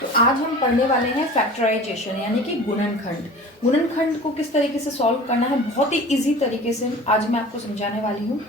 तो आज हम पढ़ने वाले हैं फैक्टराइजेशन यानी कि गुणनखंड। गुणनखंड को किस तरीके से सॉल्व करना है बहुत ही इजी तरीके से आज मैं आपको समझाने वाली हूँ।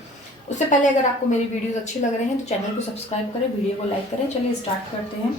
उससे पहले अगर आपको मेरी वीडियोस अच्छे लग रहे हैं तो चैनल को सब्सक्राइब करें, वीडियो को लाइक करें। चलिए स्टार्ट करते हैं।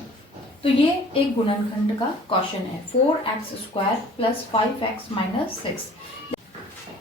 तो ये एक गुणनखंड का क्वेश्चन है 4x² + 5x - 6।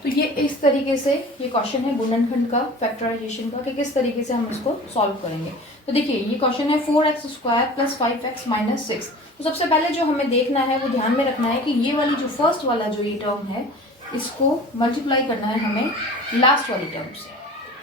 तो ये इस तरीके से ये क्वेश्चन है गुणनखंड का, फैक्टराइजेशन का, कि किस तरीके से हम इसको सॉल्व करेंगे। तो देखिए ये क्वेश्चन है 4x² + 5x - 6। तो सबसे पहले जो हमें देखना है वो ध्यान में रखना है कि ये वाली जो फर्स्ट वाला जो ये टर्म है इसको मल्टीप्लाई करना है हमें लास्ट वाली टर्म से।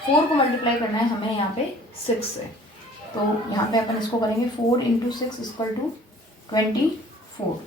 4 को मल्टीप्लाई करना है हमें यहाँ पे 6 से। तो यहाँ पे अपन इसको करेंगे 4 × 6 = 24।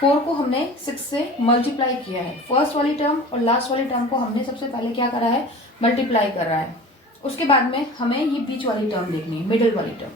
4 को हमने 6 से मल्टीप्लाई किया है। फर्स्ट वाली टर्म और लास्ट वाली टर्म को हमने सबसे पहले क्या करा है, मल्टीप्लाई कर रहा है। उसके बाद में हमें ये बीच वाली टर्म देखनी है, मिडिल वाली टर्म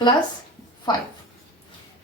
+5।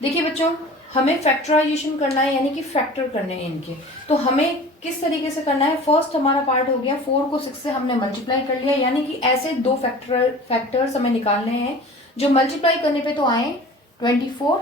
देखिए बच्चों, हमें फैक्टराइजेशन करना है यानी कि फैक्टर करने हैं इनके। तो हमें किस तरीके से करना है, फर्स्ट हमारा पार्ट हो गया 4 को 6 से हमने मल्टीप्लाई कर लिया, यानी कि ऐसे दो फैक्टर्स हमें निकालने हैं जो मल्टीप्लाई करने पे तो आए 24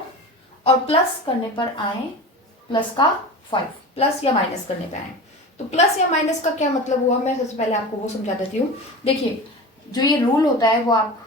और प्लस करने पर आए +5, प्लस या माइनस करने पे आए। तो प्लस या माइनस का क्या मतलब हुआ, मैं सबसे पहले आपको वो समझा देती हूँ। देखिए जो ये रूल होता है वो आप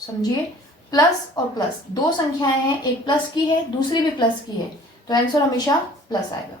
समझिए, प्लस और प्लस दो संख्याएं हैं, एक प्लस की है दूसरी भी प्लस की है, तो आंसर हमेशा प्लस आएगा।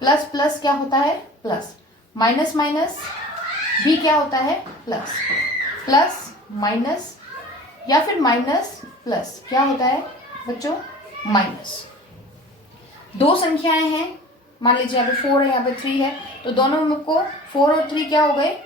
प्लस प्लस क्या होता है प्लस, माइनस माइनस भी क्या होता है प्लस, प्लस माइनस या फिर माइनस प्लस क्या होता है बच्चों माइनस। दो संख्याएं हैं, मान लीजिए यहाँ पे 4 है यहाँ पे 3 है, तो दोनों को 4 और 3 क्या हो गए,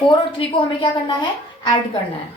4 और 3 को हमें क्या करना है ऐड करना है।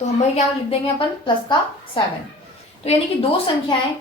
तो हमें क्या लिख देंगे अपन +7। तो यानी कि दो संख्याएं,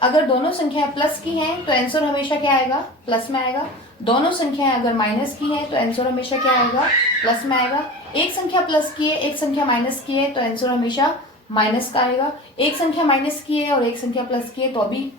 अगर दोनों संख्याएं प्लस की हैं तो आंसर हमेशा क्या आएगा प्लस में आएगा। दोनों संख्याएं अगर माइनस की हैं तो आंसर हमेशा क्या आएगा प्लस में आएगा। एक संख्या प्लस की है एक संख्या माइनस की है तो आंसर हमेशा माइनस का आएगा। एक संख्या माइनस की है और एक संख्या प्लस की है तो अभी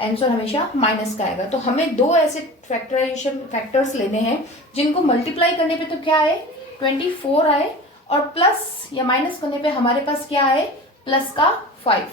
आंसर हमेशा माइनस का आएगा। तो हमें दो ऐसे फैक्टराइजेशन फैक्टर्स लेने हैं जिनको मल्टीप्लाई करने पे तो क्या आए 24 आए और प्लस या माइनस करने पे हमारे पास क्या आए +5।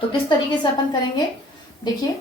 तो किस तरीके से अपन करेंगे, देखिए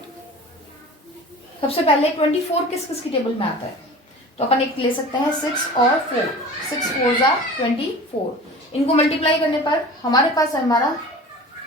सबसे पहले 24 किस किस की टेबल में आता है, तो अपन एक ले सकते हैं 6 और 4। 6 4 = 24। इनको मल्टीप्लाई करने पर हमारे पास हमारा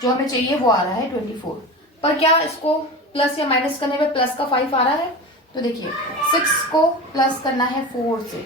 जो हमें चाहिए वो आ रहा है 24। पर क्या इसको प्लस या माइनस करने पे +5 आ रहा है। तो देखिए 6 को प्लस करना है 4 से,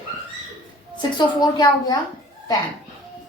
6 और 4 क्या हो गया 10,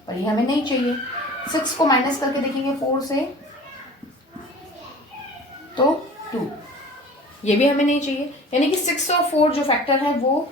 पर ये हमें नहीं चाहिए। 6 को माइनस करके देखेंगे 4 से तो 2, ये भी हमें नहीं चाहिए। यानी कि 6 और 4 जो फैक्टर है वो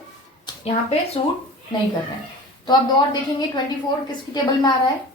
यहाँ पे सूट नहीं कर रहे हैं। तो अब और देखेंगे 24 किसकी टेबल में आ रहा है,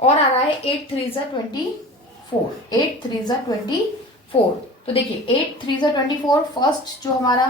और आ रहा है 8 3 = 24। 8 3 = 24। तो देखिए 8 3 = 24। फर्स्ट जो हमारा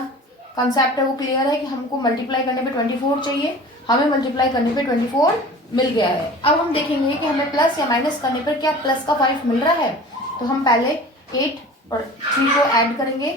कंसेप्ट है वो क्लियर है कि हमको मल्टीप्लाई करने पे 24 चाहिए, हमें मल्टीप्लाई करने पे 24 मिल गया है। अब हम देखेंगे कि हमें प्लस या माइनस करने पर क्या +5 मिल रहा है। तो हम पहले 8 और 3 को ऐड करेंगे,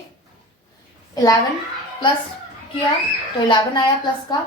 11 प्लस किया तो 11 आया प्लस का,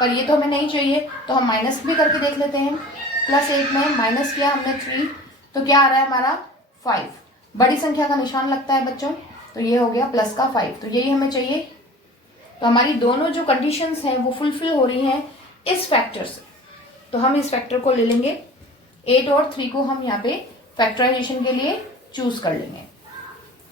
पर ये तो हमें नहीं चाहिए तो हम माइनस भी करके देख लेते हैं। +8 में माइनस किया हमने 3 तो क्या आ रहा है हमारा 5। बड़ी संख्या का निशान लगता है बच्चों, तो ये हो गया +5, तो यही हमें चाहिए। तो हमारी दोनों जो कंडीशंस हैं वो फुलफिल हो रही हैं इस फैक्टर से, तो हम इस फैक्टर को ले लेंगे। 8 और 3 को हम यहाँ पे फैक्टराइजेशन के लिए चूज कर लेंगे।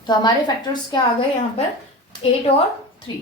तो हमारे फैक्टर्स क्या आ गए यहाँ पर 8 और 3।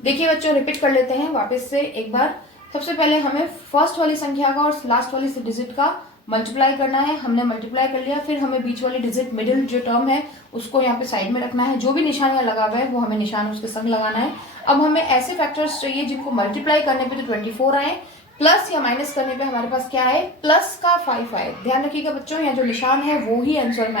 देखिए बच्चों रिपीट कर लेते हैं वापस से एक बार। सबसे पहले हमें फर्स्ट वाली संख्या का और लास्ट वाली डिजिट का मल्टीप्लाई करना है, हमने मल्टीप्लाई कर लिया। फिर हमें बीच वाली डिजिट मिडिल जो टर्म है उसको यहाँ पे साइड में रखना है, जो भी निशान यहाँ लगा हुआ है वो हमें निशान उसके संग लगाना है। अब हमें ऐसे फैक्टर्स चाहिए जिनको मल्टीप्लाई करने पे तो 24 आए, प्लस या माइनस करने पे हमारे पास क्या है +5 आए। ध्यान रखिएगा बच्चों यहाँ जो निशान है वो ही आंसर में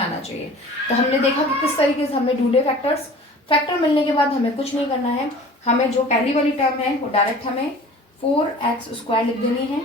आना चाहिए। तो हमने देखा कि किस तरीके से हमने ढूंढे फैक्टर्स। फैक्टर मिलने के बाद हमें कुछ नहीं करना है, हमें जो पहली वाली टर्म है वो डायरेक्ट हमें 4x² लिख देनी है।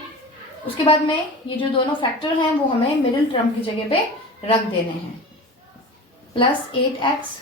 उसके बाद में ये जो दोनों फैक्टर हैं वो हमें मिडिल टर्म की जगह पे रख देने हैं +8x।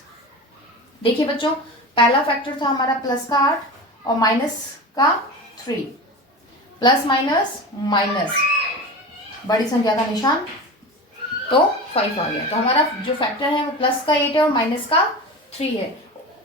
देखिए बच्चों पहला फैक्टर था हमारा प्लस का 8 और माइनस का 3, प्लस माइनस माइनस बड़ी संख्या का निशान तो 5 आ गया। तो हमारा जो फैक्टर है वो प्लस का 8 है और माइनस का 3 है।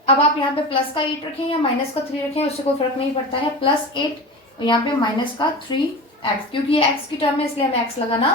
अब आप यहाँ पे प्लस का 8 रखें या माइनस का 3 रखें, उससे कोई फर्क नहीं पड़ता है। +8 और यहाँ पे माइनस का 3x, क्योंकि ये x की टर्म है इसलिए हमें x लगाना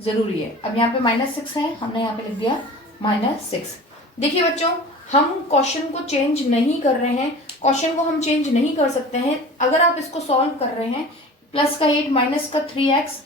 जरूरी है। अब यहाँ पे -6 है, हमने यहाँ पे लिख दिया -6। देखिए बच्चों, हम क्वेश्चन को चेंज नहीं कर रहे हैं, क्वेश्चन को हम चेंज नहीं कर सकते हैं। अगर आप इसको सॉल्व कर रहे हैं, प्लस का 8 माइनस का 3x,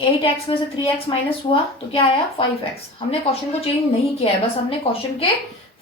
8x में से 3x माइनस हुआ तो क्या आया 5x। हमने क्वेश्चन को चेंज नहीं किया है, बस हमने क्वेश्चन के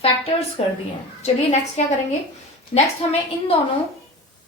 फैक्टर्स कर दिए हैं। चलिए नेक्स्ट क्या करेंगे, नेक्स्ट हमें इन दोनों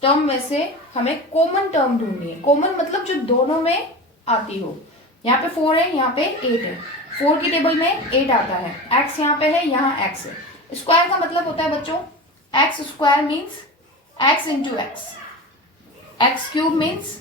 टर्म में से हमें कॉमन टर्म ढूंढनी है। कॉमन मतलब जो दोनों में आती हो। यहाँ पे 4 है, यहाँ पे 8 है। 4 की टेबल में 8 आता है, x यहाँ पे है, यहाँ x है। स्क्वायर का मतलब होता है बच्चों x square means x into x, x cube means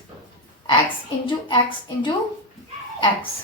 x into x into x.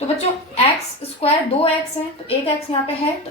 तो बच्चों x स्क्वायर 2x है तो 1x यहाँ पे है, तो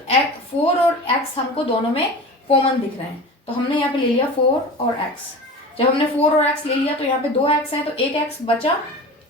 4 और x हमको दोनों में कॉमन दिख रहे हैं, तो हमने यहाँ पे ले लिया 4 और x। जब हमने 4 और x ले लिया तो यहाँ पे 2x है, तो 1x बचा,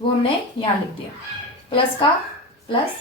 वो हमने यहाँ लिख दिया। प्लस का प्लस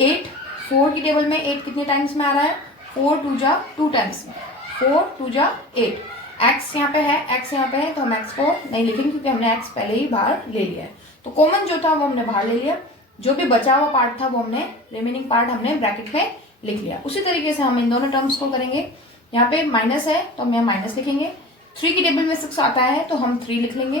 8, 4 की टेबल में 8 कितने टाइम्स में आ रहा है, 4 2 जा 2 टाइम्स में, 4 2 जा 8। x यहाँ पे है, x यहाँ पे है, तो हम x को नहीं लिखेंगे क्योंकि हमने x पहले ही बाहर ले लिया है। तो कॉमन जो था वो हमने बाहर ले लिया, जो भी बचा हुआ पार्ट था वो हमने, रिमेनिंग पार्ट हमने ब्रैकेट में लिख लिया। उसी तरीके से हम इन दोनों टर्म्स को करेंगे। यहाँ पे माइनस है तो हम यहाँ माइनस लिखेंगे, 3 की टेबल में 6 आता है तो हम 3 लिख लेंगे,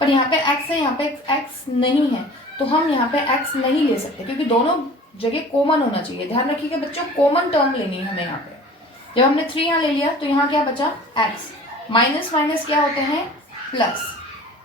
पर यहाँ पे x है, यहाँ पे x नहीं है, तो हम यहाँ पे x नहीं ले सकते क्योंकि दोनों जगह कॉमन होना चाहिए। ध्यान रखिएगा बच्चों, कॉमन टर्म लेनी है हमें। यहाँ पे जब हमने 3 यहाँ ले लिया तो यहाँ क्या बचा x, माइनस माइनस क्या होते हैं प्लस,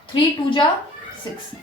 3 2 जा 6।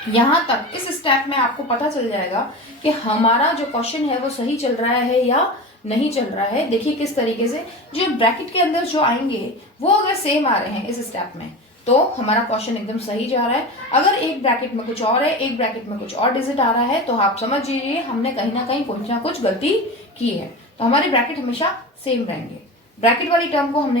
यहाँ तक इस स्टेप में आपको पता चल जाएगा कि हमारा जो क्वेश्चन है वो सही चल रहा है या नहीं चल रहा है। देखिए किस तरीके से जो ब्रैकेट के अंदर जो आएंगे वो अगर सेम आ रहे हैं इस स्टेप में तो हमारा क्वेश्चन एकदम सही जा रहा है। अगर एक ब्रैकेट में कुछ और है, एक ब्रैकेट में कुछ और डिजिट आ रहा है, तो आप समझ लीजिए हमने कहीं ना कहीं कुछ ना कुछ गलती की है। तो हमारे ब्रैकेट हमेशा सेम रहेंगे। ब्रैकेट वाली टर्म को हमने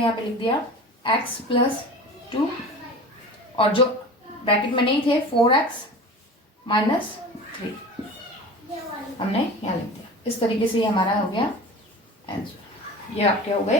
यहाँ पे लिख दिया x + 2, और जो ब्रैकेट में नहीं थे 4x - 3 हमने यहाँ लिख दिया। इस तरीके से ये हमारा हो गया आंसर। ये आपके हो गए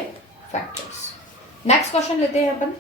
फैक्टर्स। नेक्स्ट क्वेश्चन लेते हैं अपन।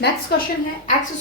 नेक्स्ट क्वेश्चन है x²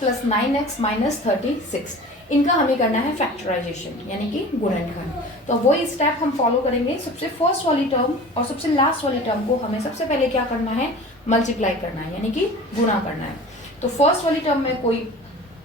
+ 9x - 36। इनका हमें करना है फैक्टराइजेशन यानी कि गुणनखंड। तो वही स्टेप हम फॉलो करेंगे। सबसे फर्स्ट वाली टर्म और सबसे लास्ट वाली टर्म को हमें सबसे पहले क्या करना है, मल्टीप्लाई करना है यानी कि गुणा करना है। तो फर्स्ट वाली टर्म में कोई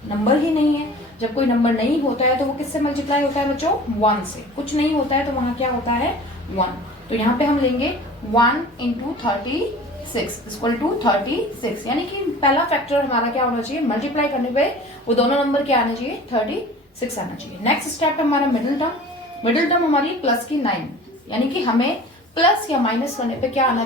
नंबर ही नहीं है। जब कोई नंबर नहीं होता है तो वो किससे मल्टीप्लाई होता है बच्चों, 1 से। कुछ नहीं होता है तो वहां क्या होता है 1। तो यहाँ पे हम लेंगे 1 × 36 = 36, यानी कि पहला फैक्टर हमारा क्या होना चाहिए, मल्टीप्लाई करने पे वो दोनों नंबर क्या आना चाहिए 36 आना चाहिए। नेक्स्ट स्टेप है हमारा मिडिल टर्म। मिडिल टर्म हमारी प्लस की 9, यानी कि हमें प्लस या माइनस करने पे क्या आना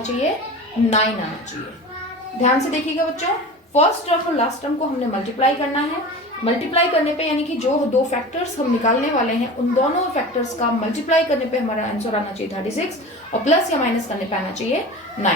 चाहिए 9 आना चाहिए। ध्यान से देखिएगा बच्चों, फर्स्ट टर्म और लास्ट टर्म को हमने मल्टीप्लाई करना है। मल्टीप्लाई करने पे यानी कि जो दो फैक्टर्स हम निकालने वाले हैं उन दोनों फैक्टर्स का मल्टीप्लाई करने पे हमारा आंसर आना चाहिए 36 और प्लस या माइनस करने पे आना चाहिए 9।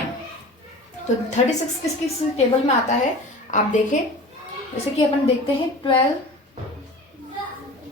तो 36 किस किस टेबल में आता है आप देखें, जैसे कि अपन देखते हैं 12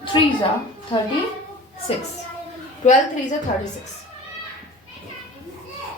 3 = 36, 12 3 = 36।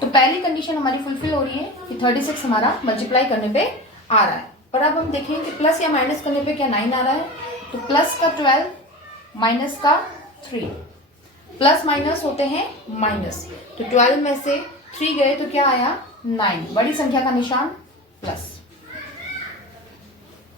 तो पहली कंडीशन हमारी फुलफिल हो रही है कि 36 हमारा मल्टीप्लाई करने पे आ रहा है। पर अब हम देखेंगे कि प्लस या माइनस करने पे क्या 9 आ रहा है। तो प्लस का 12 माइनस का 3, प्लस माइनस होते हैं माइनस, तो 12 में से 3 गए तो क्या आया 9। बड़ी संख्या का निशान प्लस।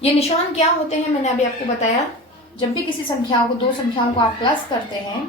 ये निशान क्या होते हैं मैंने अभी आपको बताया। जब भी किसी संख्याओं को, दो संख्याओं को आप प्लस करते हैं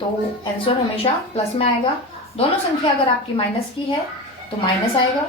तो आंसर हमेशा प्लस में आएगा। दोनों संख्या अगर आपकी माइनस की है तो माइनस आएगा।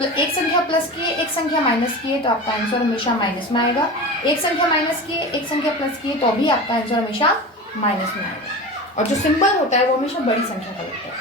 एक संख्या प्लस की है, एक संख्या माइनस की है तो आपका आंसर हमेशा माइनस में आएगा। एक संख्या माइनस की है, एक संख्या प्लस की है तो भी आपका आंसर हमेशा माइनस में आएगा। और जो सिंबल होता है वो हमेशा बड़ी संख्या का लगता है।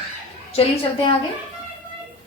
चलिए चलते हैं आगे।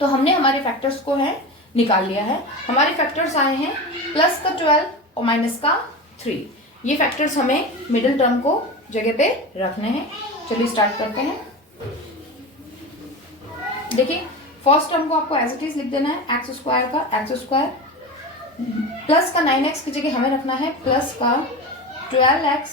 तो हमने हमारे फैक्टर्स को है निकाल लिया है। हमारे फैक्टर्स आए हैं प्लस का 12 और माइनस का 3। ये फैक्टर्स हमें मिडिल टर्म को जगह पे रखने हैं। चलिए स्टार्ट करते हैं। देखिए फर्स्ट टर्म को आपको एज इट इज लिख देना है, x² का x²। प्लस का 9x की जगह हमें रखना है प्लस का 12x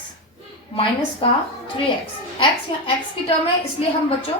माइनस का 3x। x यहाँ x की टर्म है इसलिए हम बच्चों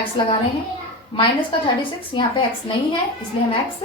x लगा रहे हैं। माइनस का 36, यहाँ पे x नहीं है इसलिए हम x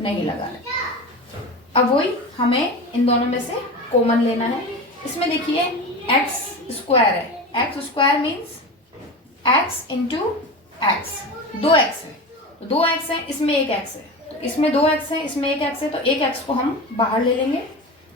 नहीं लगा रहे। अब वही हमें इन दोनों में से कॉमन लेना है। इसमें देखिए x स्क्वायर है, x square means x into x, 2x है तो 2x है, इसमें 1x है तो इसमें 2x है, इसमें 1x है तो 1x को हम बाहर ले लेंगे।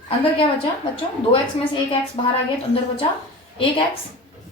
अंदर क्या बचा बच्चों, 2x में से 1x बाहर आ गया तो अंदर बचा 1x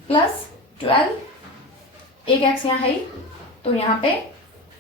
प्लस 12, 1x यहाँ है तो यहाँ पे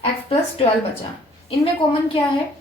x प्लस 12 बचा। इनमें कॉमन क्या है,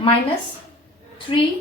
माइनस 3,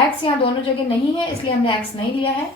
x यहाँ दोनों जगह नहीं है इसलिए हमने x नहीं लिया है,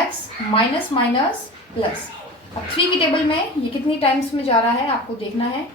x माइनस माइनस प्लस। अब 3 की टेबल में ये कितनी टाइम्स में जा रहा है आपको देखना है।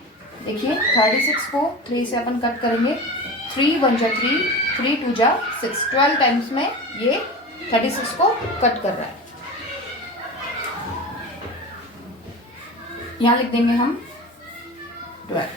देखिए 36 को 3 से अपन कट करेंगे, 3 1 जा 3, 3 2 जा 6, 12 टाइम्स में ये 36 को कट कर रहा है। यहां लिख देंगे हम 12।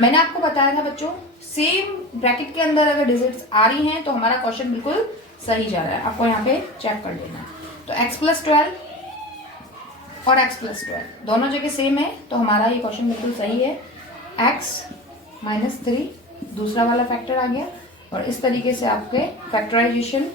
मैंने आपको बताया था बच्चों सेम ब्रैकेट के अंदर अगर डिजिट्स आ रही हैं तो हमारा क्वेश्चन बिल्कुल सही जा रहा है, आपको यहाँ पे चेक कर लेना है। तो x प्लस 12 और x प्लस 12 दोनों जगह सेम है तो हमारा ये क्वेश्चन बिल्कुल सही है। x माइनस 3 दूसरा वाला फैक्टर आ गया और इस तरीके से आपके फैक्टराइजेशन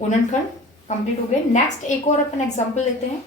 गुणनखंड कंप्लीट हो गए। नेक्स्ट एक और अपन एग्जांपल लेते हैं।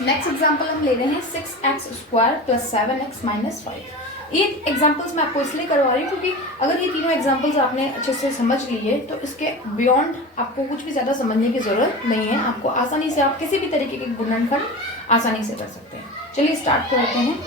नेक्स्ट एग्जांपल हम ले रहे हैं 6x square plus 7x minus 5। ये एग्जांपल्स मैं आपको इसलिए करवा रही हूँ क्योंकि अगर ये तीनों एग्जांपल्स आपने अच्छे से समझ लिए तो इसके बियॉन्ड आपको कुछ भी ज़्यादा समझने की ज़रूरत नहीं है। आपको आसानी से आप किसी भी तरीके के गुणनखंड आसानी से कर सकते हैं। चलिए स्टार्ट करते हैं।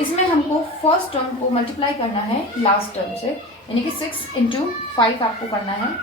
इसमें हमको फर्स्ट टर्म को मल्टीप्लाई करना है लास्ट टर्म से, यानी कि 6 इंटू 5 आपको करना है।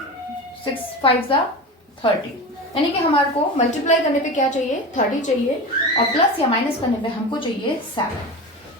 6 5 30, यानी कि हमारे को मल्टीप्लाई करने पे क्या चाहिए, 30 चाहिए और प्लस या माइनस करने पे हमको चाहिए 7।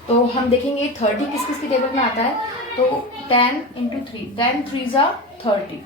तो हम देखेंगे 30 किस किस की टेबल में आता है, तो 10 इंटू 3, 10 3 30।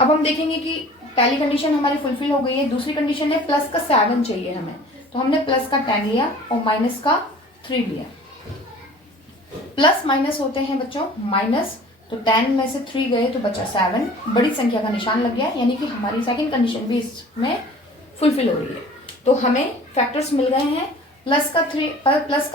अब हम देखेंगे कि पहली कंडीशन हमारी फुलफिल हो गई है। दूसरी कंडीशन है प्लस का 7 चाहिए हमें, तो हमने प्लस का 10 लिया और माइनस का 3 लिया। प्लस माइनस होते हैं बच्चों माइनस, तो 10 में से 3 गए तो बचा 7, बड़ी संख्या का निशान लग गया, यानी कि हमारी सेकंड कंडीशन भी इसमें फुलफिल हो रही है। तो हमें फैक्टर्स मिल गए हैं प्लस का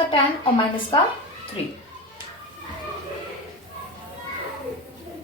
10 और माइनस का 3।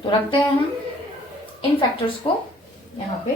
तो रखते हैं हम इन फैक्टर्स को यहाँ पे।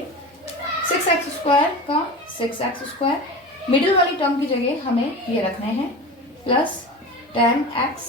6x स्क्वायर का 6x स्क्वायर, मिडिल वाली टर्म की जगह हमें ये रखने हैं plus 10x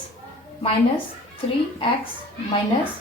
minus 3x minus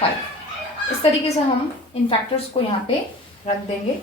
5। इस तरीके से हम इन फैक्टर्स को यहाँ पे रख देंगे।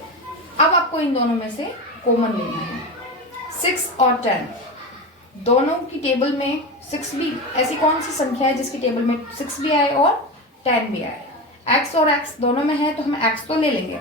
अब आपको इन दोनों में से कॉमन लेना है। 6 और 10 दोनों की टेबल में 6 भी, ऐसी कौन सी संख्या है जिसकी टेबल में 6 भी आए और 10 भी आए। x और x दोनों में है तो हम x तो ले लेंगे,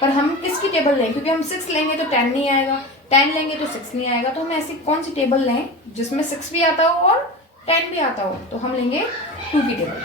पर हम किसकी टेबल लें, क्योंकि हम 6 लेंगे तो 10 नहीं आएगा, 10 लेंगे तो 6 नहीं आएगा। तो हम ऐसी कौन सी टेबल लें जिसमें 6 भी आता हो और 10 भी आता हो, तो हम लेंगे 2 की टेबल।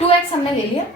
2x हमने ले लिया।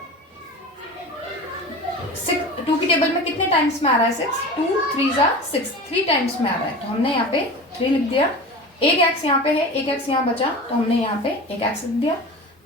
2 की टेबल में कितने टाइम्स में आ रहा है 6, 2 3 6, 3 टाइम्स में आ रहा है, तो हमने यहाँ पे 3 लिख दिया। एक x यहाँ पे है, एक x यहाँ बचा तो हमने यहाँ पे एक x लिख दिया।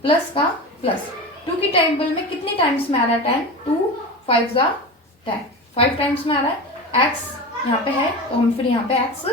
प्लस का प्लस 2 की टेबल में कितने टाइम्स में आ रहा है 10, 2 5 10, 5 टाइम्स में आ रहा है। x यहाँ पे है तो हम फिर यहाँ पे x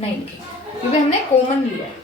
नहीं लिखेंगे क्योंकि हमने कॉमन लिया है।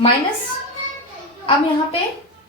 माइनस, अब यहाँ पे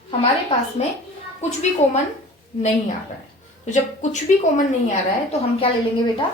हमारे पास में कुछ भी कॉमन नहीं आ रहा है, तो जब कुछ भी कॉमन नहीं आ रहा है तो हम क्या ले लेंगे बेटा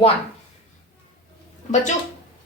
1। बच्चों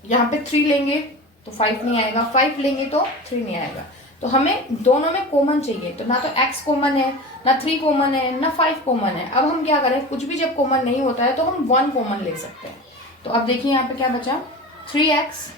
यहाँ पे 3 लेंगे तो 5 नहीं आएगा, 5 लेंगे तो 3 नहीं आएगा। तो हमें दोनों में कॉमन चाहिए, तो ना तो x कॉमन है, ना 3 कॉमन है, ना 5 कॉमन है। अब हम क्या करें, कुछ भी जब कॉमन नहीं होता है तो हम 1 कॉमन ले सकते हैं। तो अब देखिए यहाँ पे क्या बचा, 3x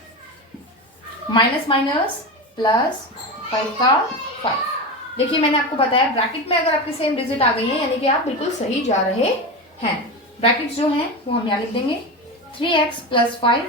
माइनस माइनस प्लस 5 का 5। देखिए मैंने आपको बताया ब्रैकेट में अगर आपके सेम डिजिट आ गई है यानी कि आप बिल्कुल सही जा रहे हैं। ब्रैकेट जो है वो हम यहाँ लिख देंगे 3x प्लस 5,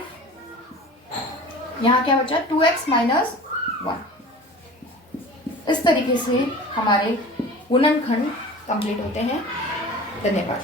यहाँ क्या बचा 2x माइनस 1। इस तरीके से हमारे गुणनखंड कंप्लीट होते हैं। धन्यवाद।